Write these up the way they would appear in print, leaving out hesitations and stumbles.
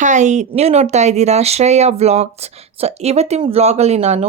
Hi, ನೀವು ನೋಡ್ತಾ ಇದ್ದೀರಾ ಶ್ರೇಯಾ ವ್ಲಾಗ್ಸ್. ಸೊ ಇವತ್ತಿನ ವ್ಲಾಗಲ್ಲಿ ನಾನು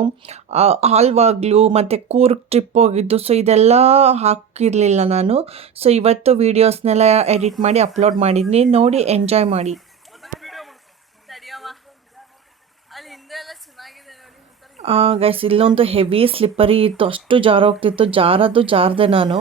ಆಲ್ವಾಗ್ಲು ಮತ್ತು ಕೂರ್ಗ್ ಟ್ರಿಪ್ ಹೋಗಿದ್ದು. ಸೊ ಇದೆಲ್ಲ ಹಾಕಿರಲಿಲ್ಲ ನಾನು. ಸೊ ಇವತ್ತು ವೀಡಿಯೋಸ್ನೆಲ್ಲ ಎಡಿಟ್ ಮಾಡಿ ಅಪ್ಲೋಡ್ ಮಾಡಿದ್ದೀನಿ, ನೋಡಿ ಎಂಜಾಯ್ ಮಾಡಿ. ಗೈಸ್, ಇಲ್ಲೊಂದು ಹೆವಿ ಸ್ಲಿಪ್ಪರಿ ಇತ್ತು, ಅಷ್ಟು ಜಾರೋಗ್ತಿತ್ತು, ಜಾರದೆ ನಾನು.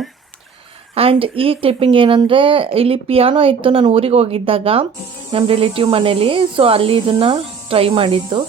ಆ್ಯಂಡ್ ಈ ಕ್ಲಿಪ್ಪಿಂಗ್ ಏನಂದರೆ, ಇಲ್ಲಿ ಪಿಯಾನೋ ಇತ್ತು, ನಾನು ಊರಿಗೆ ಹೋಗಿದ್ದಾಗ ನಮ್ಮ ರಿಲೇಟಿವ್ ಮನೇಲಿ. ಸೊ ಅಲ್ಲಿ ಇದನ್ನು ಟ್ರೈ ಮಾಡಿದ್ದು.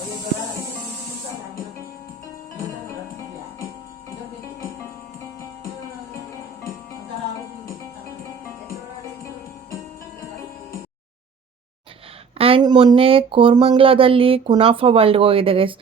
ಆ್ಯಂಡ್ ಮೊನ್ನೆ ಕೋರ್ಮಂಗ್ಲಾದಲ್ಲಿ ಕುನಾಫಾ ವರ್ಲ್ಡ್ಗೆ ಹೋಗಿದೆ ಗೈಸ್.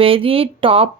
ವೆರಿ ಟಾಪ್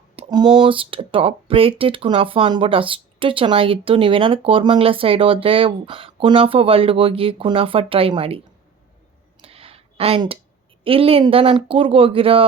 ರೇಟೆಡ್ ಕುನಾಫಾ ಅಂದ್ಬಿಟ್ಟು ಅಷ್ಟು ಚೆನ್ನಾಗಿತ್ತು. ನೀವೇನಾದ್ರು ಕೋರ್ಮಂಗ್ಲಾ ಸೈಡ್ ಹೋದರೆ ಕುನಾಫಾ ವರ್ಲ್ಡ್ಗೆ ಹೋಗಿ ಕುನಾಫಾ ಟ್ರೈ ಮಾಡಿ. ಆ್ಯಂಡ್ ಇಲ್ಲಿಂದ ನಾನು ಕೂರ್ಗ್ ಹೋಗಿರೋ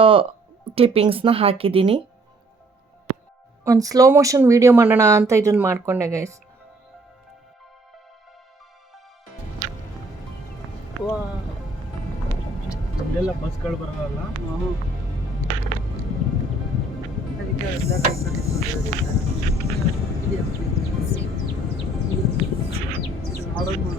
ಕ್ಲಿಪ್ಪಿಂಗ್ಸ್ನ ಹಾಕಿದ್ದೀನಿ. ಒಂದು ಸ್ಲೋ ಮೋಷನ್ ವೀಡಿಯೋ ಮಾಡೋಣ ಅಂತ ಇದನ್ನು ಮಾಡಿಕೊಂಡೆ ಗೈಸ್. ಇಲ್ಲೆಲ್ಲ ಬಸ್ಗಳು ಬರೋಲ್ಲ.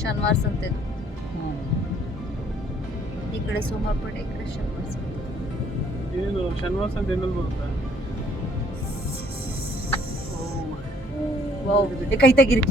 ಶನಿವಾರ ಸಂತೆ ಈ ಕಡೆ ಸೋಮವಾರ ಪೇಟೆ, ಈ ಕಡೆ ಶನಿವಾರ ಸಂತೆ. ಏನು ಶನಿವಾರ ಸಂತೆ ಎಲ್ಲಿ ಬರುತ್ತೆ? ಕೈ ತೆಗಿರಿ.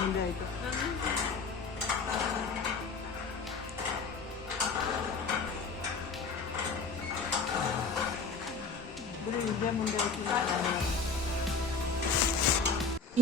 ಮುಂದೆ ಆಯ್ತು.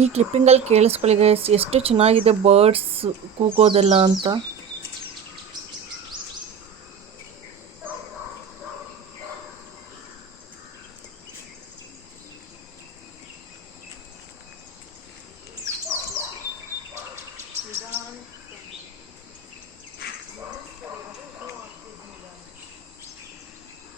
ಈ ಕ್ಲಿಪ್ಪಿಂಗಲ್ಲಿ ಕೇಳಿಸ್ಕೊಳ್ಳಿ ಗೈಸ್, ಎಷ್ಟು ಚೆನ್ನಾಗಿದೆ ಬರ್ಡ್ಸ್ ಕೂಗೋದೆಲ್ಲ ಅಂತ.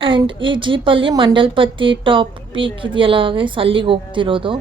ಆ್ಯಂಡ್ ಈ ಜೀಪಲ್ಲಿ ಮಂಡಲ್ಪತಿ ಟಾಪ್ ಪೀಕ್ ಇದೆಯಲ್ಲ ಗೈಸ್, ಅಲ್ಲಿಗೆ ಹೋಗ್ತಿರೋದು.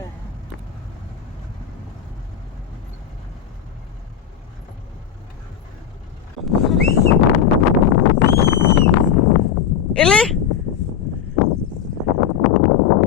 ಇಲ್ಲಿ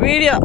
ವಿಡಿಯೋ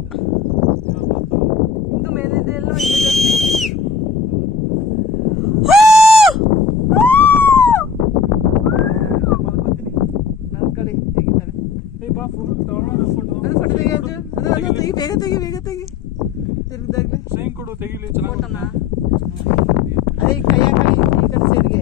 ಅದೇ ಕೈ ಹಾಕಿ ಈ ಕಡೆ ಸೈಡ್ಗೆ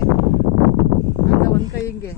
ಹಂಗ ಒಂದು ಕೈ ಹಿಂಗೆ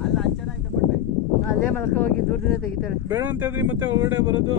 ಅಲ್ಲೇ ಮಲ್ಕ ಹೋಗಿ ದೂರದಿಂದ ತೆಗಿತಾರೆ. ಬೇಡ ಅಂತ ಇದ್ರಿ ಮತ್ತೆ ಒಳಗಡೆ ಬರೋದು.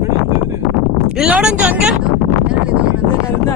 ಬೇಡ ಅಂತ ಇದ್ರಿ ಇಲ್ಲಿ ನೋಡಂಜ ಹಂಗೆ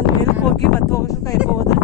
ಅಲ್ಲಿ ಹೋಗಿ ಮತ್ತೆ ಹೋಗೋಷ್ಟು ಇರ್ಬೋದು.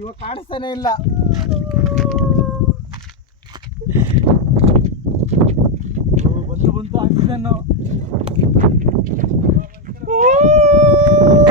ಇವಾಗ ಕಾಣಿಸ್ತಾನೆ ಇಲ್ಲ. ಬಂತು ಆಕ್ಸಿಜನ್.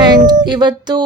ಆ್ಯಂಡ್ ಇವತ್ತು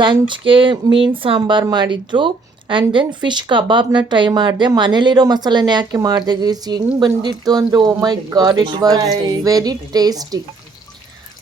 ಲಂಚ್ಗೆ ಮೀನು ಸಾಂಬಾರು ಮಾಡಿದ್ರು. ಆ್ಯಂಡ್ ದೆನ್ ಫಿಶ್ ಕಬಾಬ್ನ ಟ್ರೈ ಮಾಡಿದೆ. ಮನೇಲಿರೋ ಮಸಾಲೆನೇ ಹಾಕಿ ಮಾಡಿದೆ ಗೈಸ್. ಹೆಂಗೆ ಬಂದಿತ್ತು ಅಂದರೆ oh my god, it was very tasty.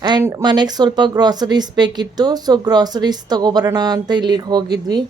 And ಮನೆಗೆ ಸ್ವಲ್ಪ ಗ್ರಾಸರೀಸ್ ಬೇಕಿತ್ತು. ಸೊ ಗ್ರಾಸರೀಸ್ ತೊಗೊಬರೋಣ ಅಂತ ಇಲ್ಲಿಗೆ ಹೋಗಿದ್ವಿ.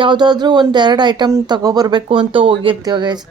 ಯಾವುದಾದ್ರೂ ಒಂದೆರಡು ಐಟಮ್ ತೊಗೊಬರ್ಬೇಕು ಅಂತ ಹೋಗಿರ್ತೀವಿ ಗೈಸ್.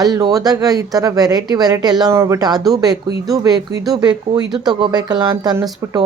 ಅಲ್ಲಿ ಹೋದಾಗ ಈ ಥರ ವೆರೈಟಿ ಎಲ್ಲ ನೋಡ್ಬಿಟ್ಟು ಅದು ಬೇಕು ಇದು ಬೇಕು ಇದು ಬೇಕು ಇದು ತೊಗೋಬೇಕಲ್ಲ ಅಂತ ಅನ್ನಿಸ್ಬಿಟ್ಟು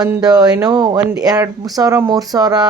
ಒಂದು 2,000 3,000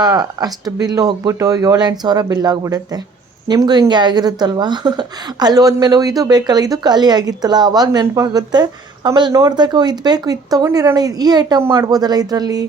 ಅಷ್ಟು ಬಿಲ್ ಹೋಗ್ಬಿಟ್ಟು 7-8 ಸಾವಿರ ಬಿಲ್ ಆಗಿಬಿಡುತ್ತೆ. ನಿಮಗೂ ಹಿಂಗೆ ಆಗಿರುತ್ತಲ್ವ? ಅಲ್ಲಿ ಹೋದ್ಮೇಲೆ ಇದು ಬೇಕಲ್ಲ, ಇದು ಖಾಲಿ ಆಗಿತ್ತಲ್ಲ, ಆವಾಗ ನೆನಪಾಗುತ್ತೆ. ಆಮೇಲೆ ನೋಡಿದಾಗ ಇದು ಬೇಕು, ಇದು ತೊಗೊಂಡಿರೋಣ, ಈ ಐಟಮ್ ಮಾಡ್ಬೋದಲ್ಲ ಇದರಲ್ಲಿ,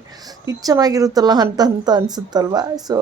ಇದು ಚೆನ್ನಾಗಿರುತ್ತಲ್ಲ ಅಂತ ಅನಿಸುತ್ತಲ್ವ? ಸೊ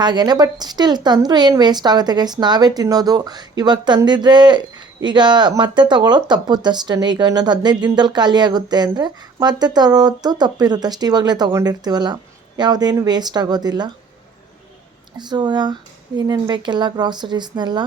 ಹಾಗೇ. ಬಟ್ ಸ್ಟಿಲ್ ತಂದರೂ ಏನು ವೇಸ್ಟ್ ಆಗುತ್ತೆ ಗೈಸ್, ನಾವೇ ತಿನ್ನೋದು. ಇವಾಗ ತಂದಿದ್ರೆ ಈಗ ಮತ್ತೆ ತೊಗೊಳೋದು ತಪ್ಪುತ್ತಷ್ಟೇ. ಈಗ ಇನ್ನೊಂದು 15 ದಿನದಲ್ಲಿ ಖಾಲಿ ಆಗುತ್ತೆ ಅಂದರೆ ಮತ್ತೆ ತರೋದು ತಪ್ಪಿರುತ್ತೆ ಅಷ್ಟೇ. ಇವಾಗಲೇ ತೊಗೊಂಡಿರ್ತೀವಲ್ಲ, ಯಾವುದೇನು ವೇಸ್ಟ್ ಆಗೋದಿಲ್ಲ. ಸೊ ಏನೇನು ಬೇಕೆಲ್ಲ ಗ್ರಾಸರೀಸ್ನೆಲ್ಲ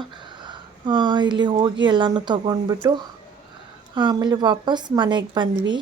ಇಲ್ಲಿ ಹೋಗಿ ಎಲ್ಲನೂ ತೊಗೊಂಡ್ಬಿಟ್ಟು ಆಮೇಲೆ ವಾಪಸ್ ಮನೆಗೆ ಬಂದ್ವಿ.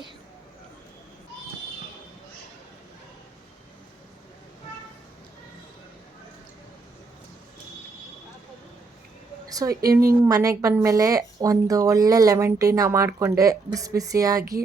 ಸೊ ಈವ್ನಿಂಗ್ ಮನೆಗೆ ಬಂದಮೇಲೆ ಒಂದು ಒಳ್ಳೆ ಲೆಮನ್ ಟೀನ ಮಾಡಿಕೊಂಡೆ ಬಿಸಿ ಬಿಸಿಯಾಗಿ.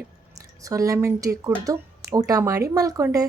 ಸೊ ಲೆಮನ್ ಟೀ ಕುಡಿದು ಊಟ ಮಾಡಿ ಮಲ್ಕೊಂಡೆ.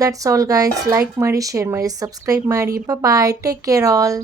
That's all guys. ಲೈಕ್ ಮಾಡಿ, ಶೇರ್ ಮಾಡಿ, ಸಬ್ಸ್ಕ್ರೈಬ್ ಮಾಡಿ. Bye, take care all.